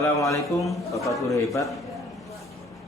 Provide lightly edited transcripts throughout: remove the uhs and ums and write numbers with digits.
Assalamualaikum Bapak Guru hebat.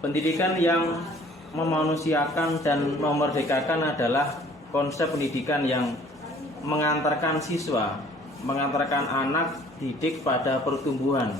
Pendidikan yang memanusiakan dan memerdekakan adalah konsep pendidikan yang mengantarkan siswa, mengantarkan anak didik pada pertumbuhan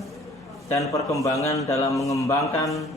dan perkembangan dalam mengembangkan,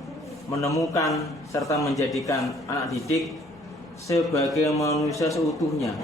menemukan, serta menjadikan anak didik sebagai manusia seutuhnya,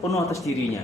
penuh atas dirinya.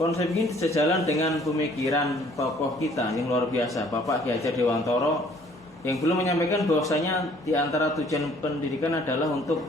Konsep ini sejalan dengan pemikiran tokoh kita yang luar biasa, Bapak Ki Hajar Dewantoro, yang belum menyampaikan bahwasanya di antara tujuan pendidikan adalah untuk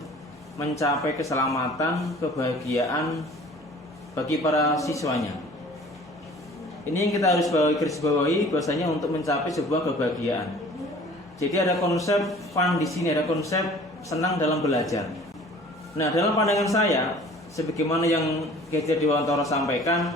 mencapai keselamatan, kebahagiaan bagi para siswanya. Ini yang kita harus garis bawahi, bahwasanya untuk mencapai sebuah kebahagiaan. Jadi ada konsep fun di sini, ada konsep senang dalam belajar. Nah, dalam pandangan saya, sebagaimana yang Ki Hajar Dewantoro sampaikan,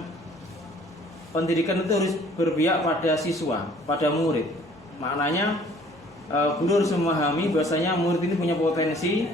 pendidikan itu harus berpihak pada siswa, pada murid. Maknanya guru harus memahami bahwasanya murid ini punya potensi.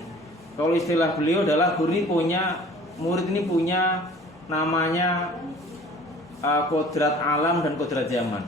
Kalau istilah beliau adalah murid ini punya namanya kodrat alam dan kodrat zaman.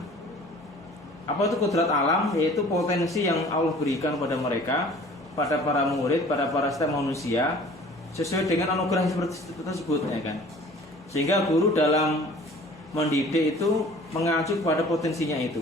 Apa itu kodrat alam? Yaitu potensi yang Allah berikan pada mereka, pada para murid, pada para setiap manusia, sesuai dengan anugerah seperti tersebut, ya kan. Sehingga guru dalam mendidik itu mengacu pada potensinya itu.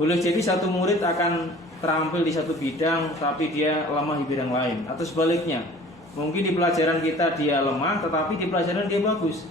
Boleh jadi satu murid akan terampil di satu bidang tapi dia lemah di bidang lain, atau sebaliknya. Mungkin di pelajaran kita dia lemah tetapi di pelajaran dia bagus.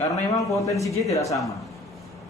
Karena memang potensi dia tidak sama.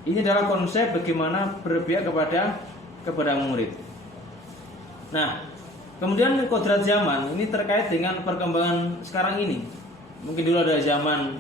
Ini adalah konsep bagaimana berpihak kepada murid. Nah, kemudian kodrat zaman ini terkait dengan perkembangan sekarang ini. Mungkin dulu ada zaman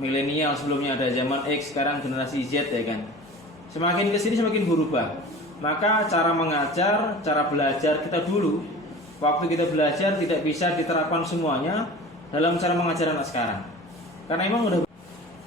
milenial, sebelumnya ada zaman X, sekarang generasi Z, ya kan. Semakin kesini semakin berubah. Maka cara mengajar, cara belajar kita dulu, waktu kita belajar tidak bisa diterapkan semuanya dalam cara mengajar anak sekarang. Karena memang udah.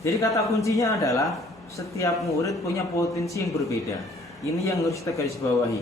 Jadi kata kuncinya adalah setiap murid punya potensi yang berbeda. Ini yang harus kita garis bawahi.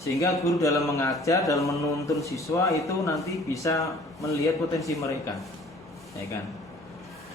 Sehingga guru dalam mengajar, dalam menuntun siswa itu nanti bisa melihat potensi mereka, ya kan.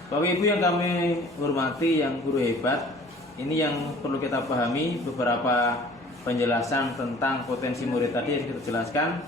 Bapak Ibu yang kami hormati, yang guru hebat, ini yang perlu kita pahami beberapa penjelasan tentang potensi murid tadi yang kita jelaskan,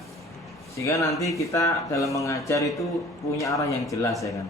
sehingga nanti kita dalam mengajar itu punya arah yang jelas, ya kan.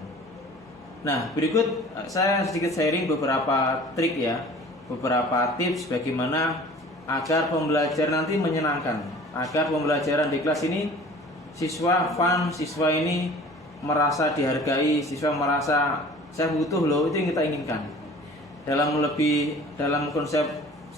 Nah, berikut saya sedikit sharing beberapa trik ya, beberapa tips bagaimana agar pembelajaran nanti menyenangkan, agar pembelajaran di kelas ini siswa fun, siswa ini merasa dihargai, siswa merasa saya butuh loh, itu yang kita inginkan. Dalam konsep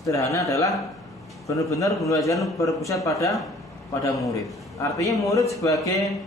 sederhana adalah benar-benar pembelajaran berpusat pada murid. Artinya murid sebagai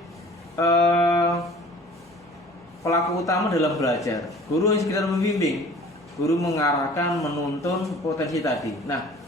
pelaku utama dalam belajar. Guru yang sekitar membimbing, guru mengarahkan, menuntun potensi tadi. Nah,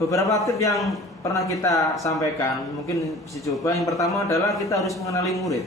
beberapa tips yang pernah kita sampaikan mungkin bisa coba. Yang pertama adalah kita harus mengenali murid.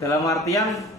Dalam artian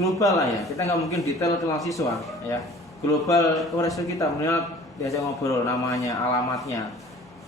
global lah ya. Kita nggak mungkin detail tentang siswa ya. Global koreksi kita mengenal, diajak ngobrol, namanya, alamatnya,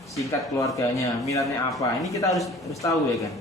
singkat keluarganya, minatnya apa. Ini kita harus tahu, ya kan.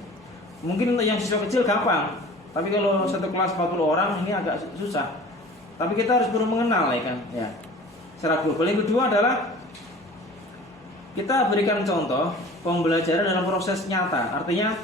Mungkin untuk yang siswa kecil gampang, tapi kalau satu kelas 40 orang ini agak susah. Tapi kita harus perlu mengenal, ya kan, ya. Secara global. Yang kedua adalah kita berikan contoh pembelajaran dalam proses nyata. Artinya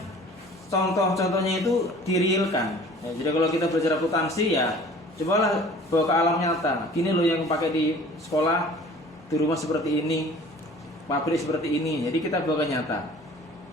contoh-contohnya itu direalkan. Ya, jadi kalau kita belajar akuntansi ya cobalah bawa ke alam nyata. Gini loh yang pakai di sekolah, di rumah seperti ini, pabrik seperti ini. Jadi kita bawa ke nyata.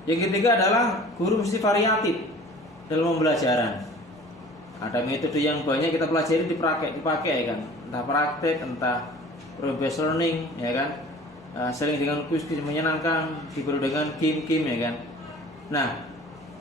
Yang ketiga adalah guru mesti variatif dalam pembelajaran. Ada metode yang banyak kita pelajari dipakai, ya kan. Entah praktek, entah project based learning, ya kan. Sering dengan kuis-kuis menyenangkan, diberi dengan game-game, ya kan. Nah,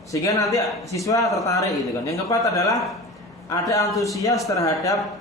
sehingga nanti siswa tertarik, gitu kan. Yang keempat adalah ada antusias terhadap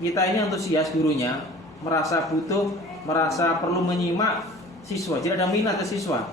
kita ini, antusias gurunya, merasa butuh, merasa perlu menyimak siswa. Jadi ada minat ke siswa.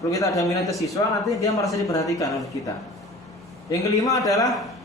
Kalau kita ada minat ke siswa, nanti dia merasa diperhatikan oleh kita. Yang kelima adalah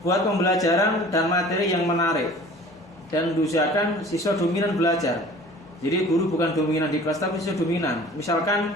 buat pembelajaran dan materi yang menarik dan usahakan siswa dominan belajar. Jadi guru bukan dominan di kelas tapi siswa dominan. Misalkan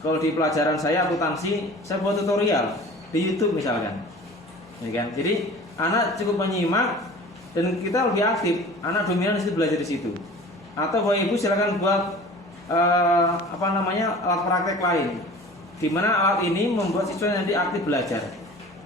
kalau di pelajaran saya akuntansi, saya buat tutorial di YouTube misalkan, ya kan? Jadi anak cukup menyimak, dan kita lebih aktif, anak dominan di situ, belajar di situ. Atau Bapak Ibu silakan buat alat praktek lain, di mana alat ini membuat siswa nanti aktif belajar.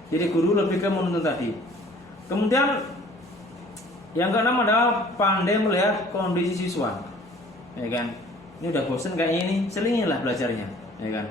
Jadi guru lebih ke menuntun tadi. Kemudian yang keenam adalah pandai melihat kondisi siswa, ya kan? Ini udah bosen kayaknya ini, selinginlah belajarnya, ya kan?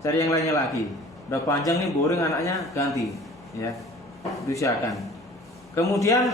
Cari yang lainnya lagi. Udah panjang nih, boring anaknya, ganti, ya. Usahakan. Kemudian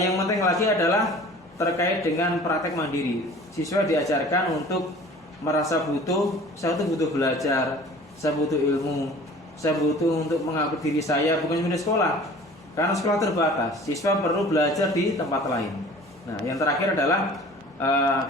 yang penting lagi adalah terkait dengan praktek mandiri. Siswa diajarkan untuk merasa butuh, saya tuh butuh belajar, saya butuh ilmu, saya butuh untuk mengakui diri saya, bukan cuma di sekolah. Karena sekolah terbatas, siswa perlu belajar di tempat lain. Nah, yang terakhir adalah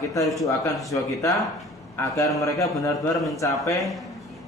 kita harus doakan siswa kita agar mereka benar-benar mencapai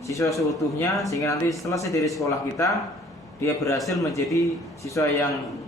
siswa seutuhnya, sehingga nanti selesai dari sekolah kita dia berhasil menjadi siswa yang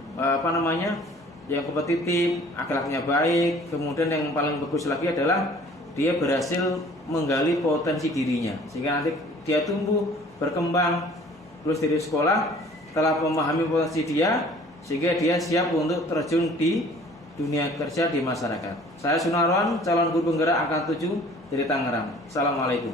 yang kompetitif, akhlaknya baik. Kemudian yang paling bagus lagi adalah dia berhasil menggali potensi dirinya, sehingga nanti dia tumbuh, berkembang, lulus dari sekolah telah memahami potensi dia, sehingga dia siap untuk terjun di dunia kerja di masyarakat. Saya Sunarwan, calon guru penggerak angkatan 7 dari Tangerang. Assalamualaikum.